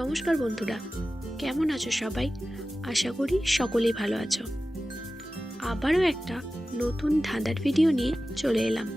নমস্কার বন্ধুরা, কেমন আছো সবাই? আশা করি সকলেই ভালো আছো। আবারও একটা নতুন ধাঁধার ভিডিও নিয়ে চলে এলাম।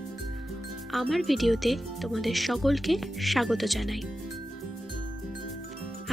আমার ভিডিওতে তোমাদের সকলকে স্বাগত জানাই।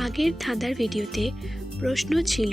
আগের ধাঁধার ভিডিওতে প্রশ্ন ছিল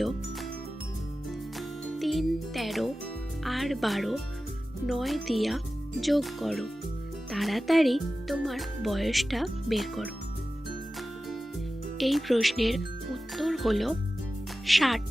3, 13 আর 12 9 দিয়া যোগ করো, তাড়াতাড়ি তোমার বয়সটা বের করো। এই প্রশ্নের উত্তর হলো 60।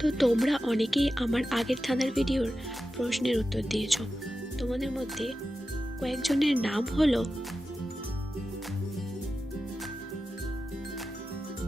তো তোমরা অনেকেই আমার আগের ধাঁধার ভিডিওর প্রশ্নের উত্তর দিয়েছো। তোমাদের মধ্যে কয়েকজনের নাম হলো,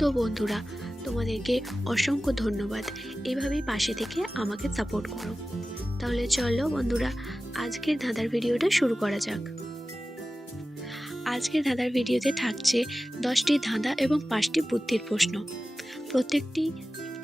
তো বন্ধুরা তোমাদেরকে অসংখ্য ধন্যবাদ। এভাবেই পাশে থেকে আমাকে সাপোর্ট করো। তাহলে চলো বন্ধুরা, আজকের ধাঁধার ভিডিওটা শুরু করা যাক। আজকের ধাঁধার ভিডিওতে থাকছে 10টি ধাঁধা এবং 5টি বুদ্ধির প্রশ্ন। প্রত্যেকটি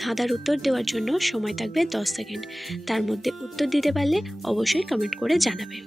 ধাঁধার উত্তর দেওয়ার জন্য সময় থাকবে 10 সেকেন্ড। তার মধ্যে উত্তর দিতে পারলে অবশ্যই কমেন্ট করে জানাবে।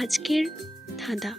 আজকের ধাঁধা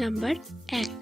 নাম্বার 1।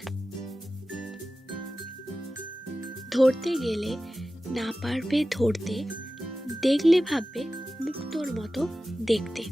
ধরতে গেলে না পারবে ধরতে, দেখলে ভাববে মুক্তোর মতো দেখতে।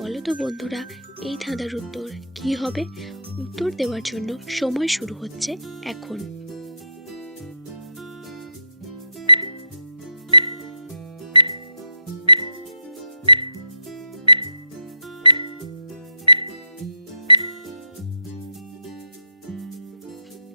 বলো তো বন্ধুরা, এই ধাঁধার উত্তর কি হবে? উত্তর দেওয়ার জন্য সময় শুরু হচ্ছে এখন।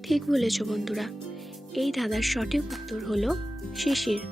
ঠিক বলেছ বন্ধুরা, এই ধাঁধার সঠিক উত্তর হলো শিশির।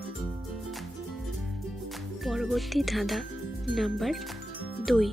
পরবর্তী ধাঁধা নাম্বার 2।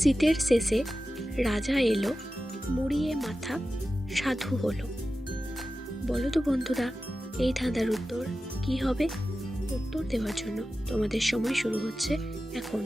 শীতের শেষে রাজা এলো, মুড়িয়ে মাথা সাধু হলো। বলো তো বন্ধুরা, এই ধাঁধার উত্তর কি হবে? উত্তর দেওয়ার জন্য তোমাদের সময় শুরু হচ্ছে এখন।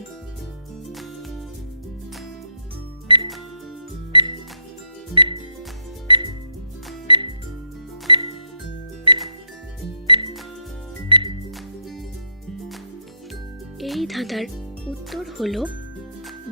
এই ধাঁধার উত্তর হলো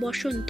বসন্ত।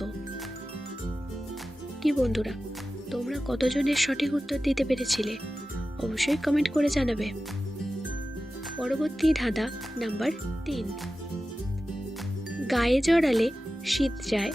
কি বন্ধুরা, তোমরা কতজনের সঠিক উত্তর দিতে পেরেছিলে? অবশ্যই কমেন্ট করে জানাবে। পরবর্তী ধাঁধা নাম্বার 3। গায়ে জড়ালে শীত যায়,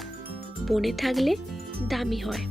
বনে থাকলে দামি হয়।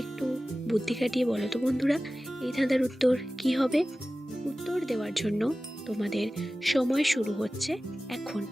একটু বুদ্ধি খাটিয়ে বলো তো বন্ধুরা, এই ধাঁধার উত্তর কি হবে? উত্তর দেওয়ার জন্য তোমাদের সময় শুরু হচ্ছে এখন।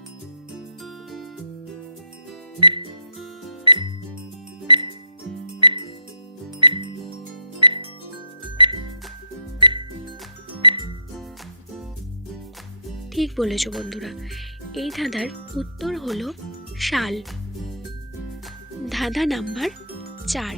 ঠিক বলেছ বন্ধুরা, এই ধাঁধার উত্তর হলো শাল। ধাঁধা নাম্বার 4।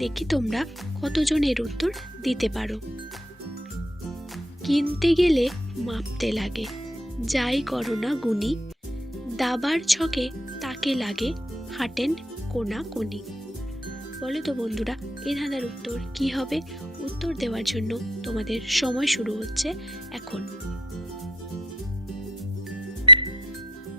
দেখি তোমরা কতজনের উত্তর দিতে পারো। কিনতে গেলে মাপতে লাগে, যাই করো না গুনি, দাবার ছকে তাকে লাগে, হাঁটেন কোনা কোনি। বলো তো বন্ধুরা, এই ধাঁধার উত্তর কি হবে? উত্তর দেওয়ার জন্য তোমাদের সময় শুরু হচ্ছে এখন।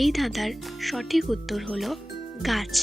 এই ধাঁধার সঠিক উত্তর হলো গাছ।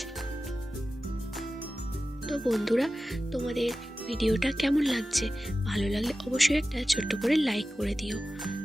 তো বন্ধুরা, তোমাদের ভিডিওটা কেমন লাগছে? ভালো লাগলে অবশ্যই একটা ছোট্ট করে লাইক করে দিও।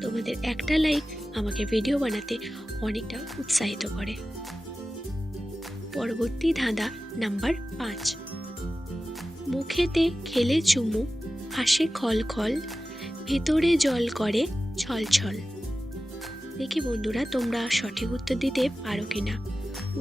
তোমাদের একটা লাইক আমাকে ভিডিও বানাতে অনেকটা উৎসাহিত করে। পরবর্তী ধাঁধা নাম্বার 5। মুখেতে খেলে চুমু, হাসে খল খল, ভেতরে জল করে ছল ছল। দেখি বন্ধুরা, তোমরা সঠিক উত্তর দিতে পারো কিনা।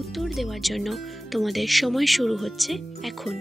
উত্তর দেওয়ার জন্য তোমাদের সময় শুরু হচ্ছে এখন।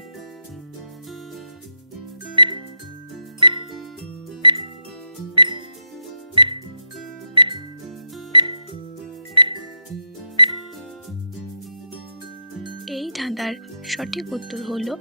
এই ধাঁধার সঠিক উত্তর হলো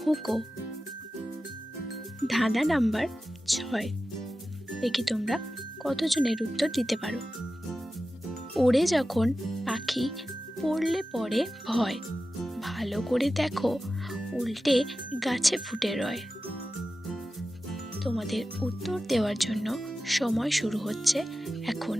হুঁকো। ধাঁধা নাম্বার 6। দেখি তোমরা কতজনের উত্তর দিতে পারো। ওড়ে যখন পাখি, পড়লে পরে ভয়, ভালো করে দেখো উল্টে গাছে ফুটে রয়? তোমাদের উত্তর দেওয়ার জন্য সময় শুরু হচ্ছে এখন।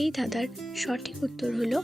এই ধাঁধার সঠিক উত্তর হলো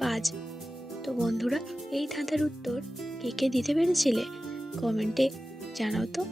পাজ। তো বন্ধুরা, এই ধাঁধার উত্তর কে কে দিতে পেরেছিলে কমেন্টে জানাও তো।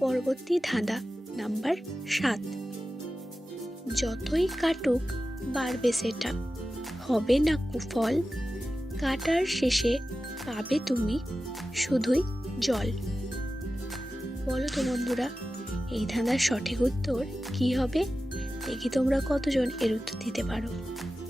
পরবর্তী ধাঁধা নাম্বার 7। যতই কাটুক বাড়বে সেটা, হবে না কুফল, কাটার শেষে পাবে তুমি শুধুই জল। বলো তো বন্ধুরা, এই ধাঁধার সঠিক উত্তর কি হবে? দেখি তোমরা কতজন এর উত্তর দিতে পারো।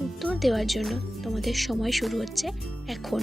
উত্তর দেওয়ার জন্য তোমাদের সময় শুরু হচ্ছে এখন।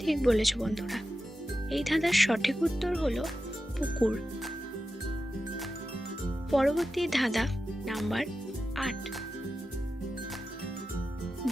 ঠিক বলেছ বন্ধুরা, এই ধাঁধার সঠিক উত্তর হলো পুকুর। পরবর্তী ধাঁধা নাম্বার 8।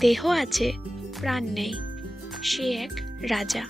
দেহ আছে প্রাণ নেই, সে এক রাজা,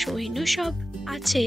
সৈন্য সব আছে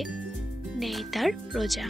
নেই তার প্রজা।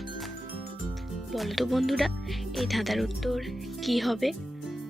বলো তো বন্ধুরা, এই ধাঁধার উত্তর কি হবে?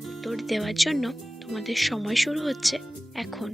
উত্তর দেওয়ার জন্য তোমাদের সময় শুরু হচ্ছে এখন।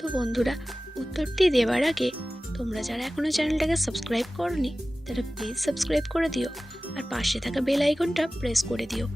তো বন্ধুরা, উত্তরটি দেওয়ার আগে তোমরা যারা এখনো চ্যানেলটাকে সাবস্ক্রাইব করনি তারা প্লিজ সাবস্ক্রাইব করে দিও, আর পাশে থাকা বেল আইকনটা প্রেস করে দিও,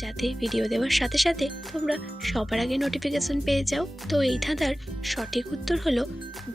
যাতে ভিডিও দেওয়ার সাথে সাথে তোমরা সবার আগে নোটিফিকেশন পেয়ে যাও। তো এই ধাঁধার সঠিক উত্তর হলো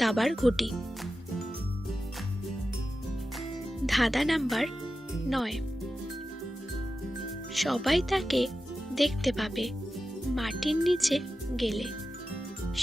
দাবার ঘুঁটি। ধাঁধা নাম্বার 9। সবাই তাকে দেখতে পাবে মাটির নিচে গেলে,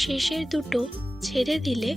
শেষের দুটো ছেড়ে দিলে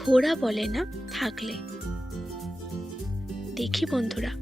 ঘোড়া বলে না থাকলে। দেখি বন্ধুরা,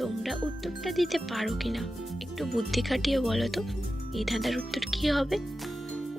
তোমরা উত্তরটা দিতে পারো কিনা, একটু বুদ্ধি খাটিয়ে বলো তো এই ধাঁধার উত্তর কি হবে?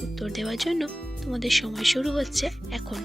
উত্তর দেওয়ার জন্য তোমাদের সময় শুরু হচ্ছে এখন।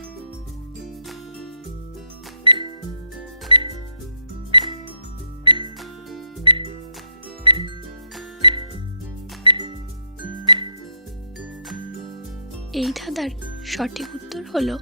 এই ধাঁধার সঠিক উত্তর হলো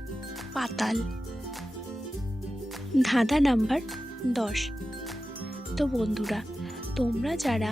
পাতাল। ধাঁধা নাম্বার 10। তো বন্ধুরা, তোমরা যারা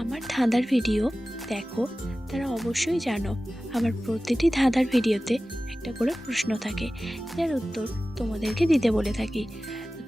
আমার ধাঁধার ভিডিও দেখো তারা অবশ্যই জানো আমার প্রতিটি ধাঁধার ভিডিওতে একটা করে প্রশ্ন থাকে, যার উত্তর তোমাদেরকে দিতে বলে থাকি।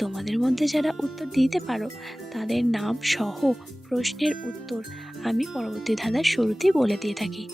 তোমাদের মধ্যে যারা উত্তর দিতে পারো তাদের নাম সহ প্রশ্নের উত্তর আমি পরবর্তী ধাঁধার শুরুতেই বলে দিয়ে থাকি।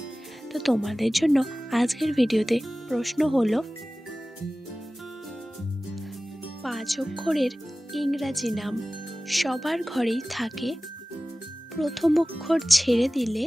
তো তোমাদের জন্য আজকের ভিডিওতে প্রশ্ন হলো 5 অক্ষরের ইংরাজি নাম সবার ঘরেই থাকে, প্রথম অক্ষর ছেড়ে দিলে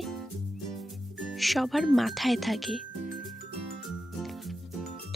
সবার মাথায় থাকে।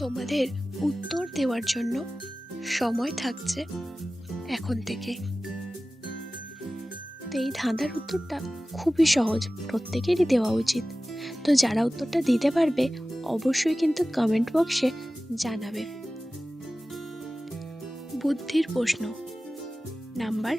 তোমাদের উত্তর দেওয়ার জন্য সময় থাকছে এখন থেকে। তো এই ধাঁধার উত্তরটা খুবই সহজ, প্রত্যেকেরই দেওয়া উচিত। তো যারা উত্তরটা দিতে পারবে অবশ্যই কিন্তু কমেন্ট বক্সে জানাবে। বুদ্ধির প্রশ্ন নাম্বার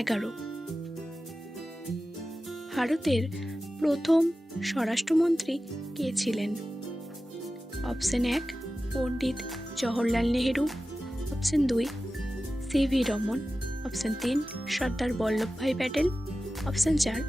11। ভারতের প্রথম স্বরাষ্ট্রমন্ত্রী কে ছিলেন? Option 1 Pandit Jawaharlal Nehru, option 2 CV Raman, option 3 Sardar Vallabhbhai Patel, option 4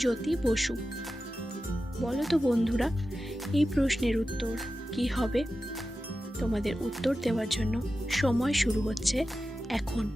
Jyoti Basu. বলো তো বন্ধুরা, এই প্রশ্নের উত্তর কি হবে? তোমাদের উত্তর দেওয়ার জন্য সময় শুরু হচ্ছে এখন।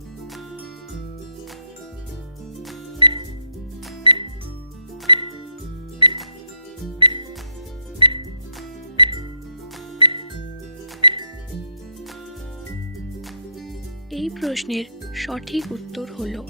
এই প্রশ্নের সঠিক উত্তর হলো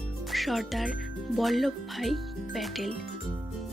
সর্দার বল্লভভাই প্যাটেল।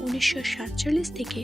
1947 থেকে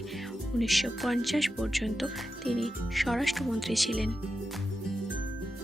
1950 পর্যন্ত তিনি স্বরাষ্ট্রমন্ত্রী ছিলেন।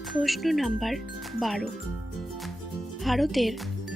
প্রশ্ন নাম্বার 12। ভারতের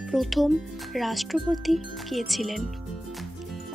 প্রথম রাষ্ট্রপতি কে ছিলেন?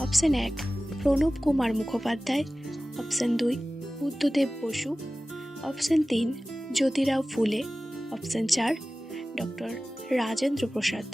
Option 1 Pranab Kumar Mukhopadhyay, option 2 Buddhadeb Basu, option 3 Jyotirao Phule, option 4 doctor Rajendra Prasad.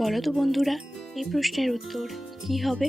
বলো তো বন্ধুরা, এই প্রশ্নের উত্তর কি হবে?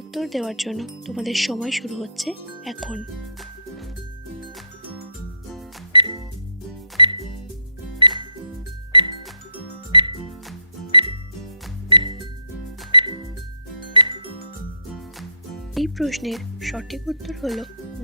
উত্তর দেওয়ার জন্য তোমাদের সময় শুরু হচ্ছে এখন। এই প্রশ্নের সঠিক উত্তর হল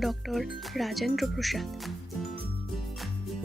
ডক্টর রাজেন্দ্র প্রসাদ।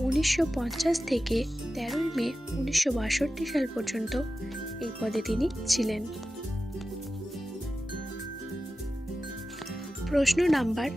1950 থেকে 13 মে 1962 সাল পর্যন্ত এই পদে তিনি ছিলেন। প্রশ্ন নাম্বার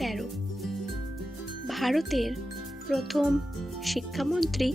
13, ভারতের প্রথম শিক্ষামন্ত্রী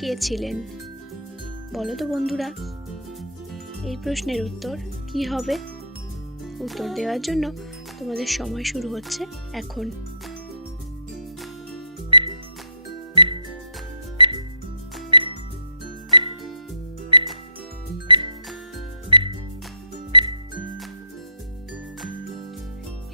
কে ছিলেন? বলো তো বন্ধুরা, এই প্রশ্নের উত্তর কি হবে? উত্তর দেওয়ার জন্য তোমাদের সময় শুরু হচ্ছে এখন।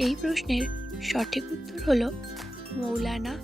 এই প্রশ্নের সঠিক উত্তর হলো মৌলানা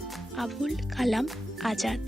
আবুল কালাম আজাদ।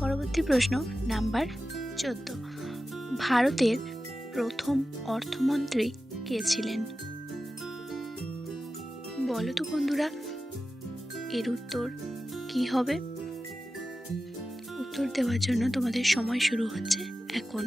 পরবর্তী প্রশ্ন নাম্বার 14, ভারতের প্রথম অর্থমন্ত্রী কে ছিলেন? বলো তো বন্ধুরা, এর উত্তর কি হবে? উত্তর দেওয়ার জন্য তোমাদের সময় শুরু হচ্ছে এখন।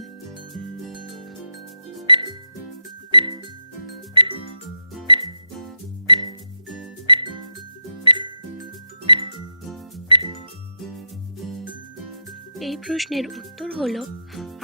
এই প্রশ্নের উত্তর হলো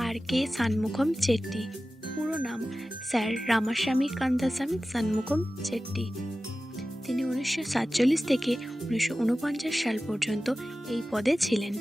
আর.কে. সানমুখম চেট্টি। পুরো নাম স্যার রামাস্বামী কান্দাস্বামী সানমুখম চেট্টি। তিনি 1947 থেকে 1949 সাল পর্যন্ত এই পদে ছিলেন।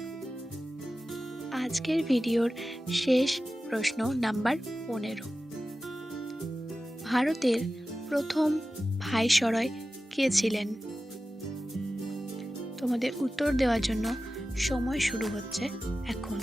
আজকের ভিডিওর শেষ প্রশ্ন নাম্বার 15, ভারতের প্রথম ভাইসরয় কে ছিলেন? তোমাদের উত্তর দেওয়ার জন্য সময় শুরু হচ্ছে এখন।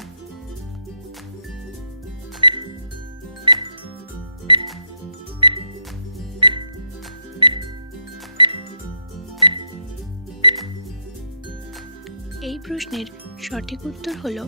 এই প্রশ্নের সঠিক উত্তর হলো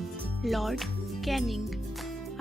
লর্ড ক্যানিং।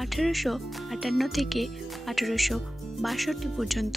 1858 থেকে 1862 পর্যন্ত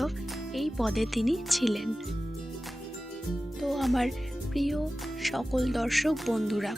এই পদে তিনি ছিলেন। তো আমার প্রিয় সকল দর্শক বন্ধুরা,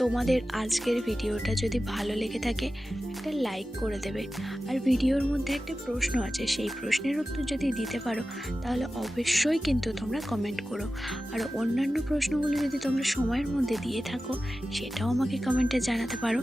তোমাদের আজকের ভিডিওটা যদি ভালো লেগে থাকে একটা লাইক করে দেবে। আর ভিডিওর মধ্যে একটা প্রশ্ন আছে, সেই প্রশ্নের উত্তর যদি দিতে পারো তাহলে অবশ্যই কিন্তু তোমরা কমেন্ট করো। আর অন্যান্য প্রশ্নগুলো যদি তোমরা সময়ের মধ্যে দিয়ে থাকো সেটাও আমাকে কমেন্টে জানাতে পারো।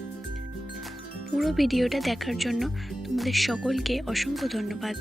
পুরো ভিডিওটা দেখার জন্য তোমাদের সকলকে অসংখ্য ধন্যবাদ।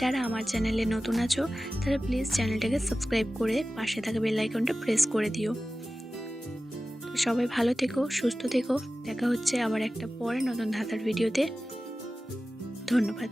যারা আমার চ্যানেলে নতুন আছো তারা প্লিজ চ্যানেলটাকে সাবস্ক্রাইব করে পাশে থাকা বেল আইকনটা প্রেস করে দিও। সবাই ভালো থেকো, সুস্থ থেকো। দেখা হচ্ছে আবার একটা পরে নতুন ধাঁধার ভিডিওতে। ধন্যবাদ।